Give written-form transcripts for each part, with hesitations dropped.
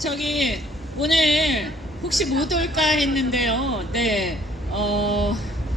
저기 오늘 혹시 못 올까 했는데요. 네,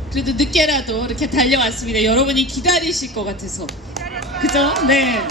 그래도 늦게라도 이렇게 달려왔습니다. 여러분이 기다리실 것 같아서. 그죠? 네.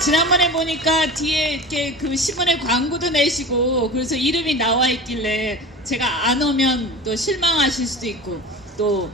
지난번에 보니까 뒤에 이렇게 그 신문에 광고도 내시고 그래서 이름이 나와 있길래 제가 안 오면 또 실망하실 수도 있고 또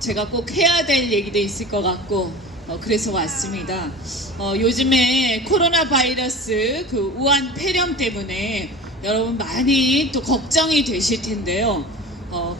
제가 꼭 해야 될 얘기도 있을 것 같고 그래서 왔습니다. 요즘에 코로나 바이러스 그 우한 폐렴 때문에 여러분 많이 또 걱정이 되실 텐데요.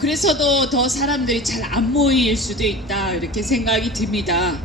그래서도 더 사람들이 잘 안 모일 수도 있다 이렇게 생각이 듭니다.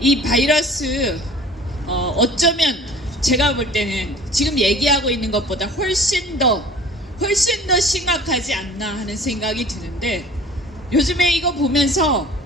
이 바이러스 어쩌면 제가 볼 때는 지금 얘기하고 있는 것보다 훨씬 더 심각하지 않나 하는 생각이 드는데 요즘에 이거 보면서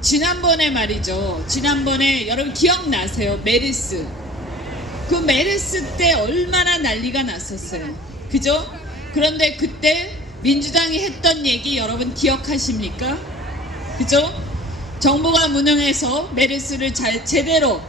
지난번에 말이죠. 지난번에 여러분 기억나세요? 메르스. 그 메르스 때 얼마나 난리가 났었어요. 그죠? 그런데 그때 민주당이 했던 얘기 여러분 기억하십니까? 그죠? 정부가 무능해서 메르스를 제대로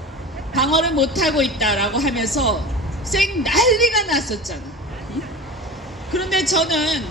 방어를 못하고 있다라고 하면서 쌩 난리가 났었잖아. 응? 그런데 저는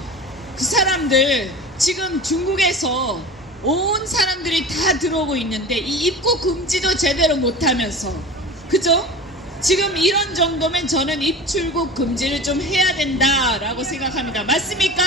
그 사람들 지금 중국에서 온 사람들이 다 들어오고 있는데 이 입국 금지도 제대로 못하면서 그죠? 지금 이런 정도면 저는 입출국 금지를 좀 해야 된다라고 생각합니다. 맞습니까?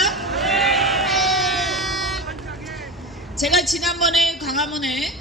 제가 지난번에 광화문에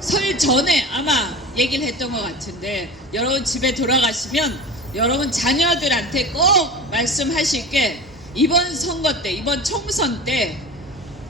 설 전에 아마 얘기를 했던 것 같은데 여러분 집에 돌아가시면 여러분 자녀들한테 꼭 말씀하실 게 이번 선거 때 이번 총선 때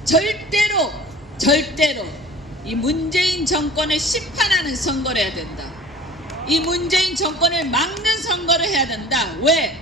절대로 이 문재인 정권을 심판하는 선거를 해야 된다. 이 문재인 정권을 막는 선거를 해야 된다. 왜?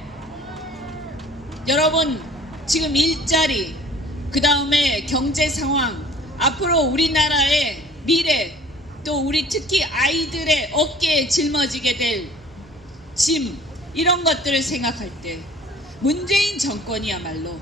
여러분 지금 일자리 그 다음에 경제 상황 앞으로 우리나라의 미래 또 우리 특히 아이들의 어깨에 짊어지게 될 짐 이런 것들을 생각할 때 문재인 정권이야말로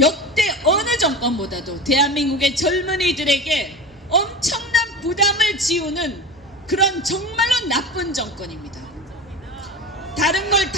역대 어느 정권보다도 대한민국의 젊은이들에게 엄청난 부담을 지우는 그런 정말로 나쁜 정권입니다. 다른 걸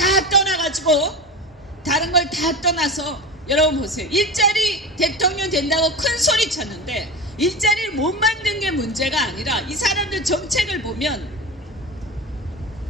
다 떠나서 여러분 보세요. 일자리 대통령 된다고 큰 소리 쳤는데 일자리를 못 만든 게 문제가 아니라 이 사람들 정책을 보면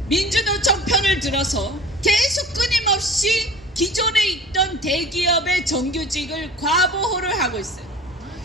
민주노총 편을 들어서 계속 끊임없이 기존에 있던 대기업의 정규직을 과보호를 하고 있어요.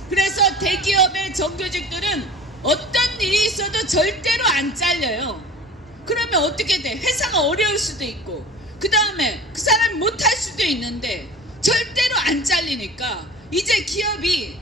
그래서 대기업의 정규직들은 어떤 일이 있어도 절대로 안 잘려요. 그러면 어떻게 돼? 회사가 어려울 수도 있고 그 다음에 그 사람이 못할 수도 있는데 절대로 안 잘리니까 이제 기업이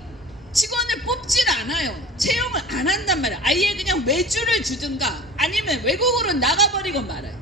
직원을 뽑질 않아요. 채용을 안 한단 말이에요. 아예 그냥 외주를 주든가 아니면 외국으로 나가버리고 말아요.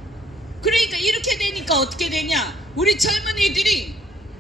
그러니까 이렇게 되니까 어떻게 되냐? 우리 젊은이들이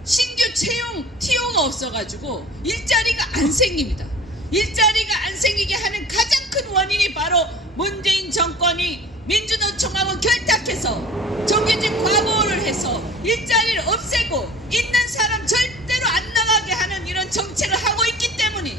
신규 채용 TO가 없어가지고 일자리가 안 생깁니다. 일자리가 안 생기게 하는 가장 큰 원인이 바로 문재인 정권이 민주노총하고 결탁해서 정규직 과보호를 해서 일자리를 없애고 있는 사람 절대로 안 나가게 하는 이런 정책을 하고 있기 때문에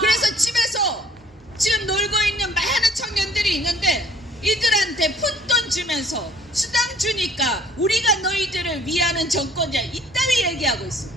그래서 집에서 지금 놀고 있는 많은 청년들이 있는데 이들한테 푼돈 주면서 수당 주니까 우리가 너희들을 위하는 정권이야 이따위 얘기하고 있어.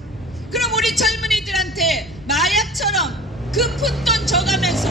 그럼 우리 젊은이들한테 마약처럼 그 푼돈 줘가면서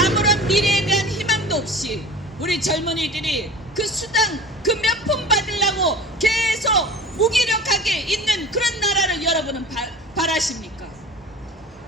아무런 미래에 대한 희망도 없이 우리 젊은이들이 그 수당 그 몇 푼 받으려고 계속 무기력하게 있는 그런 나라를 여러분은 바라십니까?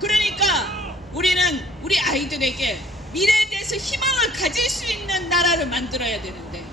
그러니까 우리는 우리 아이들에게 미래에 대해서 희망을 가질 수 있는 나라를 만들어야 되는데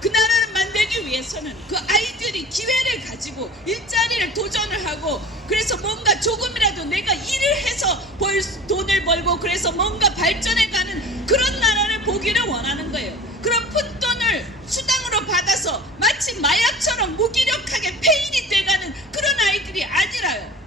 그 나라를 만들기 위해서는 그 아이들이 기회를 가지고 일자리를 도전을 하고 그래서 뭔가 조금이라도 내가 일을 해서 돈을 벌고 그래서 뭔가 발전해가는 그런 나라를 보기를 원하는 거예요. 그런 푼돈을 수당으로 받아서 마치 마약처럼 무기력하게 폐인이 돼가는 그런 아이들이 아니라요.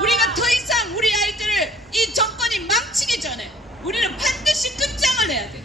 우리가 더 이상 우리 아이들을 이 정권이 망치기 전에 우리는 반드시 끝장을 내야 돼.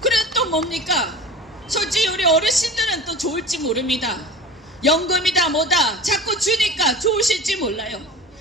그래 또 뭡니까? 솔직히 우리 어르신들은 또 좋을지 모릅니다. 연금이다 뭐다 자꾸 주니까 좋으실지 몰라요.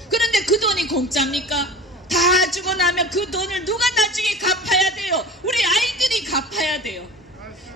그런데 그 돈 돈이 공짜입니까? 다 주고 나면 그 돈을 누가 나중에 갚아야 돼요? 우리 아이들이 갚아야 돼요.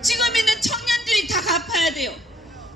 지금 있는 청년들이 다 갚아야 돼요.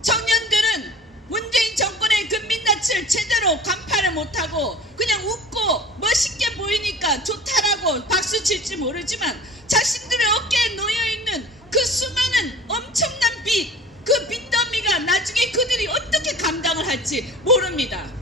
청년들은 문재인 정권의 그 민낯을 제대로 간파를 못하고 그냥 웃고 멋있게 보이니까 좋다라고 박수 칠지 모르지만 자신들의 어깨에 놓여있는 그 수많은 엄청난 빚, 그 빚더미가 나중에 그들이 어떻게 감당을 할지 모릅니다.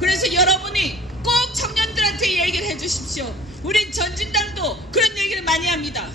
그래서 여러분이 꼭 청년들한테 얘기를 해주십시오. 우리 전진당도 그런 얘기를 많이 합니다.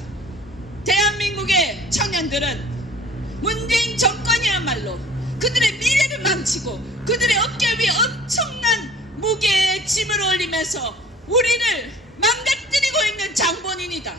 대한민국의 청년들은 문재인 정권이야말로 그들의 미래를 망치고 그들의 어깨 위에 엄청난 무게의 짐을 올리면서 우리를 망가뜨리고 있는 장본인이다.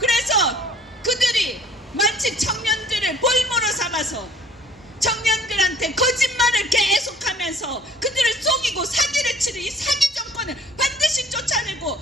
그래서 그들이 마치 청년들을 볼모로 삼아서 청년들한테 거짓말을 계속하면서 그들을 속이고 사기를 치는 이 사기 정권을 반드시 쫓아내고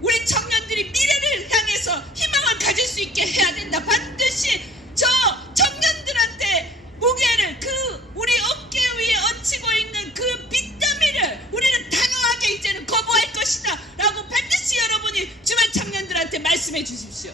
우리 청년들이 미래를 향해서 희망을 가질 수 있게 해야 된다. 반드시 저 청년들한테 무게를 그 우리 어깨 위에 얹히고 있는 그 빚더미를 우리는 단호하게 이제는 거부할 것이다 라고 반드시 여러분이 주변 청년들한테 말씀해 주십시오.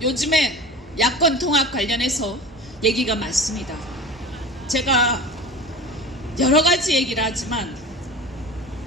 요즘에 야권 통합 관련해서 얘기가 많습니다. 제가 여러 가지 얘기를 하지만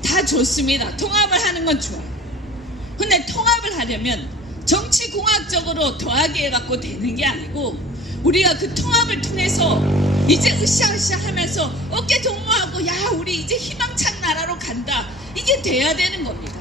다 좋습니다. 통합을 하는 건 좋아요. 근데 통합을 하려면 정치공학적으로 더하기 해갖고 되는 게 아니고 우리가 그 통합을 통해서 이제 으쌰으쌰 하면서 어깨 동무하고 야 우리 이제 희망찬 나라로 간다 이게 돼야 되는 겁니다.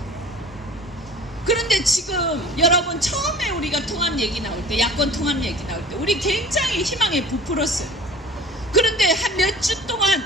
그런데 지금 여러분 처음에 우리가 통합 얘기 나올 때 야권 통합 얘기 나올 때 우리 굉장히 희망에 부풀었어요. 그런데 한 몇 주 동안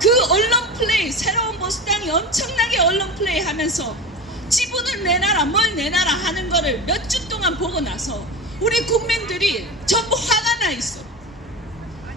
그 언론 플레이 새로운 보수당이 엄청나게 언론 플레이 하면서 지분을 내놔라 뭘 내놔라 하는 거를 몇 주 동안 보고 나서 우리 국민들이 전부 화가 나 있어요.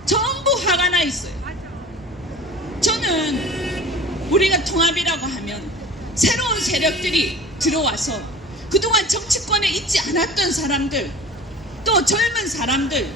전부 화가 나 있어요. 저는 우리가 통합이라고 하면 새로운 세력들이 들어와서 그동안 정치권에 있지 않았던 사람들 또 젊은 사람들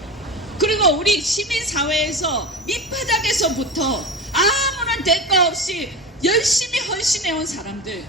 그리고 우리 시민사회에서 밑바닥에서부터 아무런 대가 없이 열심히 헌신해온 사람들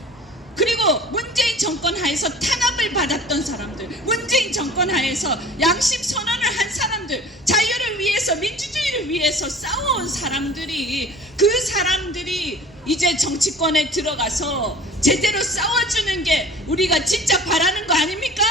그리고 문재인 정권 하에서 탄압을 받았던 사람들 문재인 정권 하에서 양심 선언을 한 사람들 자유를 위해서 민주주의를 위해서 싸워온 사람들이 그 사람들이 이제 정치권에 들어가서 제대로 싸워주는 게 우리가 진짜 바라는 거 아닙니까?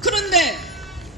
그런데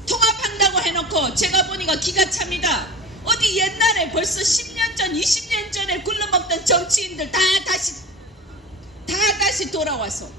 통합한다고 해놓고 제가 보니까 기가 찹니다. 어디 옛날에 벌써 10년 전 20년 전에 굴러먹던 정치인들 다 다시 돌아와서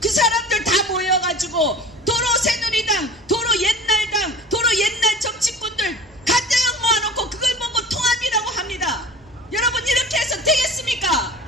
그 사람들 다 모여가지고 도로 새누리당 도로 옛날당 도로 옛날 정치꾼들 가짜형 모아놓고 그걸 보고 통합이라고 합니다. 여러분 이렇게 해서 되겠습니까?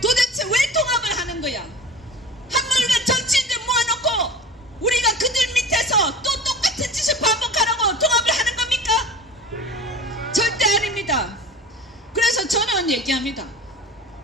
도대체 왜 통합을 하는 거야? 한물간 정치인들 모아놓고 우리가 그들 밑에서 또 똑같은 짓을 반복하라고 통합을 하는 겁니까? 절대 아닙니다. 그래서 저는 얘기합니다.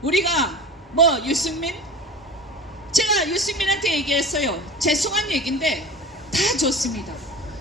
우리가 뭐 유승민? 제가 유승민한테 얘기했어요. 죄송한 얘기인데 다 좋습니다.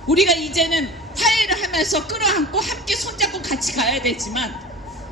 우리가 이제는 화해를 하면서 끌어안고 함께 손잡고 같이 가야 되지만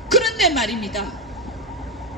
그런데 말입니다.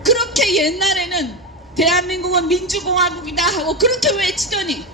그렇게 옛날에는 대한민국은 민주공화국이다 하고 그렇게 외치더니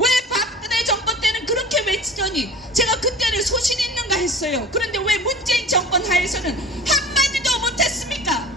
왜 박근혜 정권 때는 그렇게 외치더니 제가 그때는 소신 있는가 했어요. 그런데 왜 문재인 정권 하에서는 한마디도 못했습니까?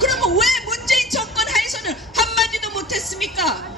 그러면 왜 문재인 정권 하에서는 한마디도 못했습니까?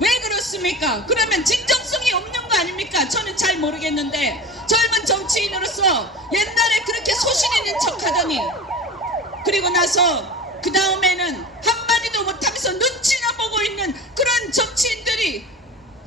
왜 그렇습니까? 그러면 진정성이 없는 거 아닙니까? 저는 잘 모르겠는데 젊은 정치인으로서 옛날에 그렇게 소신 있는 척하더니 그리고 나서 그 다음에는 한마디도 못하면서 눈치나 보고 있는 그런 정치인들이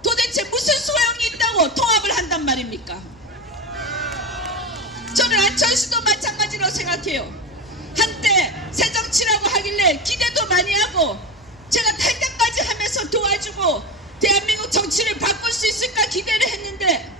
도대체 무슨 소용이 있다고 통합을 한단 말입니까? 저는 안철수도 마찬가지로 생각해요. 한때 새정치라고 하길래 기대도 많이 하고 제가 탈당까지 하면서 도와주고 대한민국 정치를 바꿀 수 있을까 기대를 했는데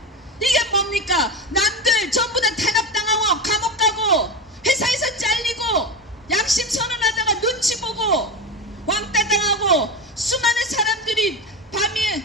이게 뭡니까? 남들 전부 다 탄압당하고 감옥 가고 회사에서 잘리고 양심 선언하다가 눈치 보고 왕따 당하고 수많은 사람들이 밤에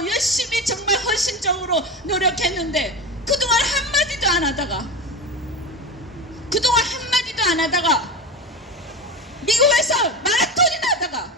위해서 열심히 정말 헌신적으로 노력했는데 그동안 한마디도 안 하다가 미국에서 마라톤이나 하다가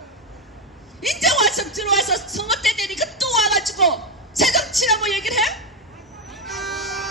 이제 와서 들어와서 선거 때 되니까 또 와가지고 새정치라고 얘기를 해?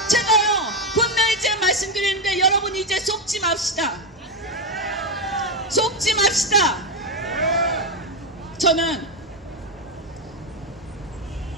제가요 분명히 제가 말씀드리는데 여러분 이제 속지 맙시다.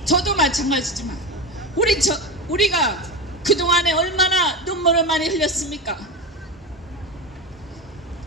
저도 마찬가지지만 우리가 그동안에 얼마나 눈물을 많이 흘렸습니까?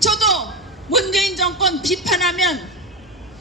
저도 문재인 정권 비판하면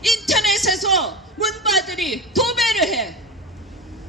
인터넷에서 문바들이 도배를 해.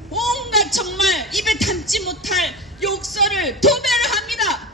온갖 정말 입에 담지 못할 욕설을 도배를 합니다.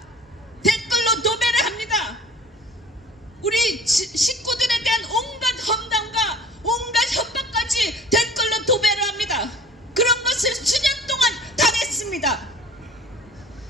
댓글로 도배를 합니다. 우리 식구들에 대한 온갖 험담과 온갖 협박까지 댓글로 도배를 합니다. 그런 것을 수년 동안 당했습니다.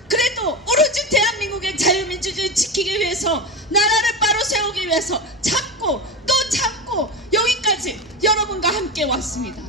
그래도 오로지 대한민국의 자유민주주의 지키기 위해서 나라를 바로 세우기 위해서 참고 또 참고 여기까지 여러분과 함께 왔습니다.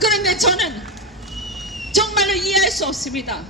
그런데 저는 정말로 이해할 수 없습니다.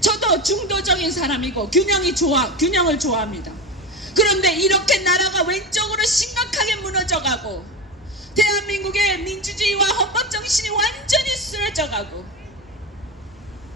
저도 중도적인 사람이고 균형을 좋아합니다. 그런데 이렇게 나라가 왼쪽으로 심각하게 무너져가고 대한민국의 민주주의와 헌법 정신이 완전히 쓰러져가고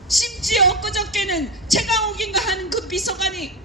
심지어 엊그저께는 최강욱인가 하는 그 비서관이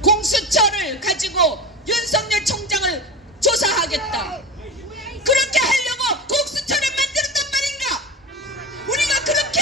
공수처를 가지고 윤석열 총장을 조사하겠다. 그렇게 하려고 공수처를 만들었단 말인가? 우리가 그렇게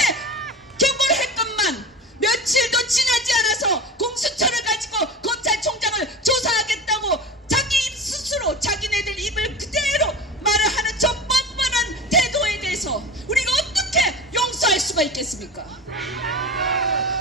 경고를 했건만 며칠도 지나지 않아서 공수처를 가지고 검찰총장을 조사하겠다고 자기 스스로 자기네들 입을 그대로 말을 하는 저 뻔뻔한 태도에 대해서 우리가 어떻게 용서할 수가 있겠습니까?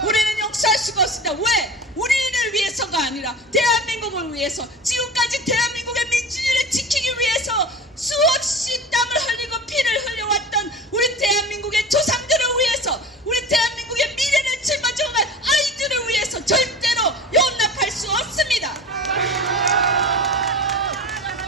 우리는 용서할 수가 없습니다. 왜? 우리를 위해서가 아니라 대한민국을 위해서, 지금까지 대한민국의 민주주의를 지키기 위해서 수없이 땀을 흘리고 피를 흘려왔던 우리 대한민국의 조상들을 위해서, 우리 대한민국의 미래를 짊어져갈 아이들을 위해서 절대로 용납할 수 없습니다.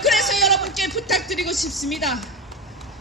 그래서 여러분께 부탁드리고 싶습니다.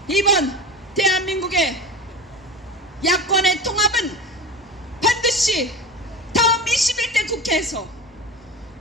이번 대한민국의 야권의 통합은 반드시 다음 21대 국회에서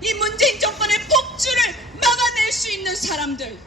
이 문재인 정권의 폭주를 막아낼 수 있는 사람들,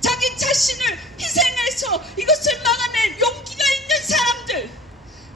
자기 자신을 희생해서 이것을 막아낼 용기가 있는 사람들,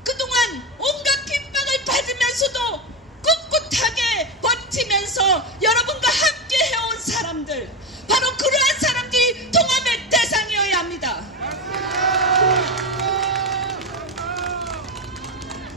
그동안 온갖 핍박을 받으면서도 꿋꿋하게 버티면서 여러분과 함께 해온 사람들, 바로 그러한 사람들이 통합의 대상이어야 합니다.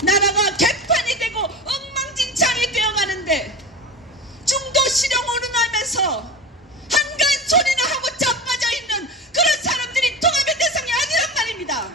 나라가 개판이 되고 엉망진창이 되어가는데 중도 실형 오르나면서 한가한 소리나 하고 자빠져 있는 그런 사람들이 통합의 대상이 아니란 말입니다.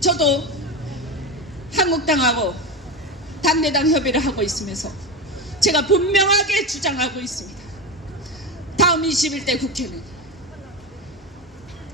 저도 한국당하고 당내당 협의를 하고 있으면서 제가 분명하게 주장하고 있습니다. 다음 21대 국회는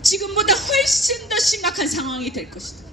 지금보다 훨씬 더 심각한 상황이 될 것이다.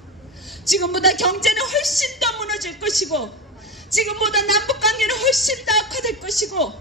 지금보다 경제는 훨씬 더 무너질 것이고, 지금보다 남북관계는 훨씬 더 악화될 것이고,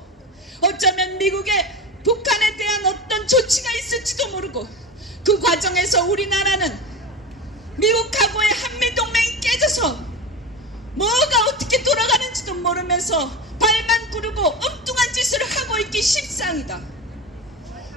어쩌면 미국의 북한에 대한 어떤 조치가 있을지도 모르고, 그 과정에서 우리나라는 미국하고의 한미동맹이 깨져서 뭐가 어떻게 돌아가는지도 모르면서 발만 구르고 엉뚱한 짓을 하고 있기 십상이다.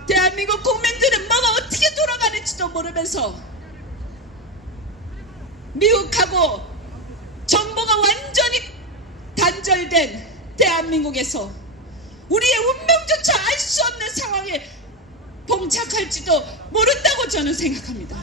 대한민국 국민들은 뭐가 어떻게 돌아가는지도 모르면서 미국하고 정보가 완전히 단절된 대한민국에서 우리의 운명조차 알 수 없는 상황에 봉착할지도 모른다고 저는 생각합니다.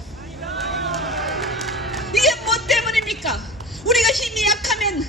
이게 뭐 때문입니까? 우리가 힘이 약하면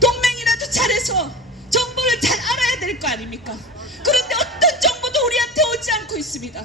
동맹이라도 잘해서 정보를 잘 알아야 될 거 아닙니까? 그런데 어떤 정보도 우리한테 오지 않고 있습니다.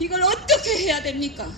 이걸 어떻게 해야 됩니까?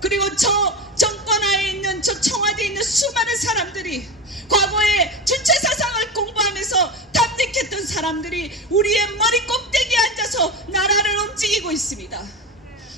그리고 저 정권하에 있는, 저 청와대에 있는 수많은 사람들이, 과거에 주체사상을 공부하면서 탐닉했던 사람들이 우리의 머리 꼭대기에 앉아서 나라를 움직이고 있습니다.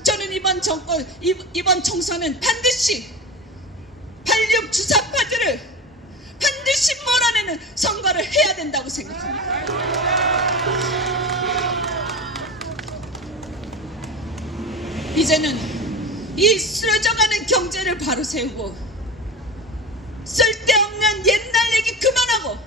저는 이번 총선은 반드시 86 주사파들을 반드시 몰아내는 선거 된다고 생각합니다. 이제는 이 쓰러져가는 경제를 바로 세우고 쓸데없는 옛날 얘기 그만하고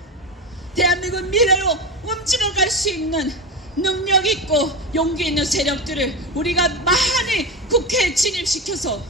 대한민국 미래로 움직여갈 수 있는 능력 있고 용기 있는 세력들을 우리가 많이 국회에 진입시켜서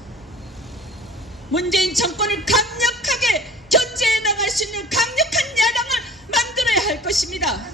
문재인 정권을 강력하게 견제해 나갈 수 있는 강력한 야당을 만들어야 할 것입니다.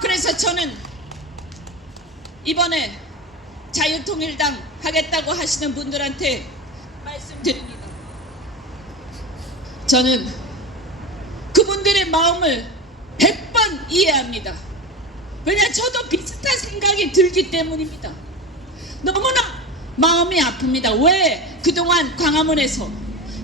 그래서 저는 이번에 자유통일당 하겠다고 하시는 분들한테 말씀드립니다. 저는 그분들의 마음을 100번 이해합니다. 왜냐, 저도 비슷한 생각이 들기 때문입니다. 너무나 마음이 아픕니다. 왜 그동안 광화문에서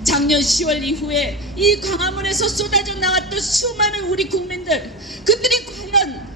작년 10월 이후에 이 광화문에서 쏟아져 나왔던 수많은 우리 국민들, 그들이 과연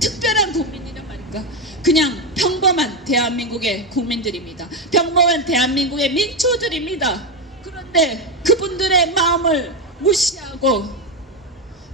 특별한 국민이란 말인가? 그냥 평범한 대한민국의 국민들입니다. 평범한 대한민국의 민초들입니다. 그런데 그분들의 마음을 무시하고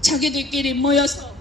자기들끼리 모여서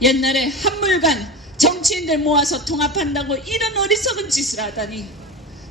옛날에 한물간 정치인들 모아서 통합한다고 이런 어리석은 짓을 하다니,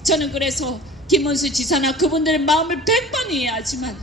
저는 그래서 김문수 지사나 그분들의 마음을 100번 이해하지만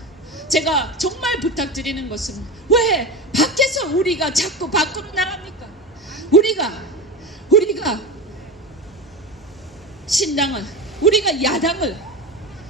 제가 정말 부탁드리는 것은, 왜 밖에서 우리가 자꾸 밖으로 나갑니까? 우리가 신당을, 우리가 야당을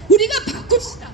우리가 바꿉시다.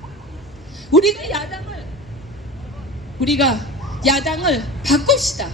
우리가 야당을 바꿉시다.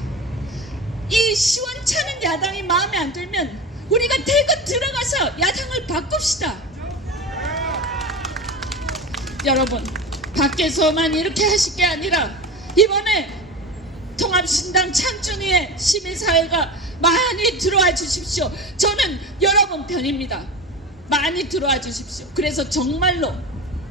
이 시원찮은 야당이 마음에 안 들면 우리가 대거 들어가서 야당을 바꿉시다. 여러분, 밖에서만 이렇게 하실 게 아니라 이번에 통합신당 창준이의 시민사회가 많이 들어와 주십시오. 저는 여러분 편입니다. 많이 들어와 주십시오. 그래서 정말로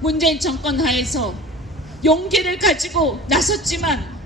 문재인 정권 하에서 용기를 가지고 나섰지만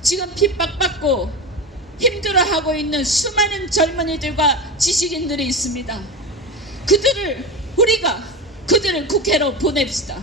지금 핍박받고 힘들어하고 있는 수많은 젊은이들과 지식인들이 있습니다. 그들을 국회로 보냅시다.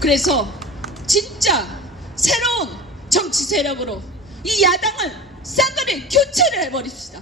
그래서 진짜 새로운 정치 세력으로 이 야당을 싸그리 교체를 해버립시다.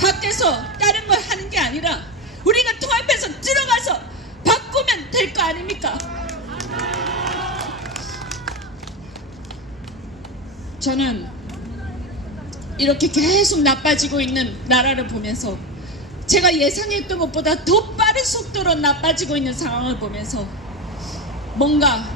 밖에서 다른 걸 하는 게 아니라 우리가 통합해서 들어가서 바꾸면 될 거 아닙니까? 저는 이렇게 계속 나빠지고 있는 나라를 보면서, 제가 예상했던 것보다 더 빠른 속도로 나빠지고 있는 상황을 보면서 뭔가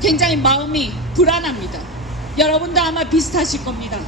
굉장히 마음이 불안합니다. 여러분도 아마 비슷하실 겁니다.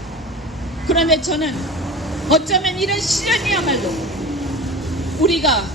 그런데 저는 어쩌면 이런 시련이야말로 우리가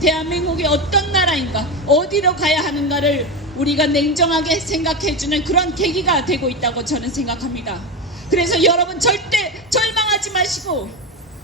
대한민국이 어떤 나라인가, 어디로 가야 하는가를 우리가 냉정하게 생각해주는 그런 계기가 되고 있다고 저는 생각합니다. 그래서 여러분 절대 절망하지 마시고,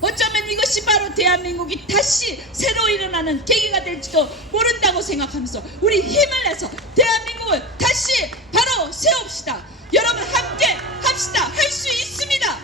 어쩌면 이것이 바로 대한민국이 다시 새로 일어나는 계기가 될지도 모른다고 생각하면서 우리 힘을 내서 대한민국을 다시 바로 세웁시다. 여러분 함께 합시다. 할 수 있습니다.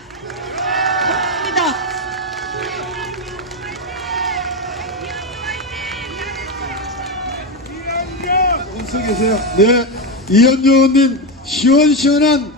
고맙습니다. 어서 계세요. 네, 이현주 의원님 시원시원한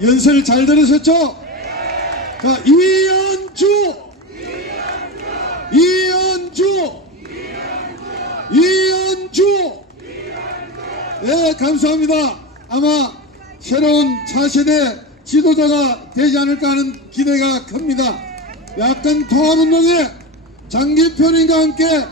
연설 잘 들으셨죠? 자, 이현주. 네, 감사합니다. 아마 새로운 차세대 지도자가 되지 않을까 하는 기대가 큽니다. 약간 통합운동에 장기표님과 함께,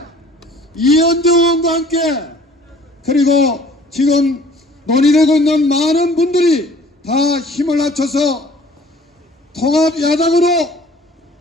이현주 의원과 함께, 그리고 지금 논의되고 있는 많은 분들이 다 힘을 합쳐서 통합야당으로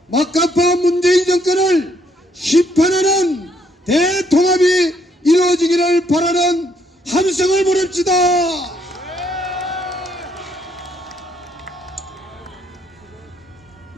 막가파 문재인 정권을 시판하는 대통합이 이루어지기를 바라는 함성을 보냅시다.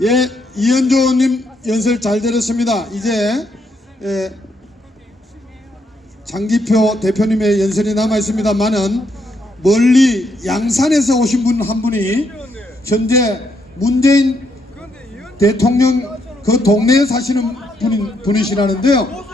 예, 이현주 의원님 연설 잘 들었습니다. 이제 장기표 대표님의 연설이 남아 있습니다만은, 멀리 양산에서 오신 분 한 분이 현재 문재인 대통령 그 동네에 사시는 분이시라는데요.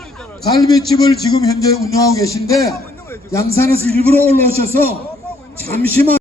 갈비집을 지금 현재 운영하고 계신데 양산에서 일부러 올라오셔서 잠시만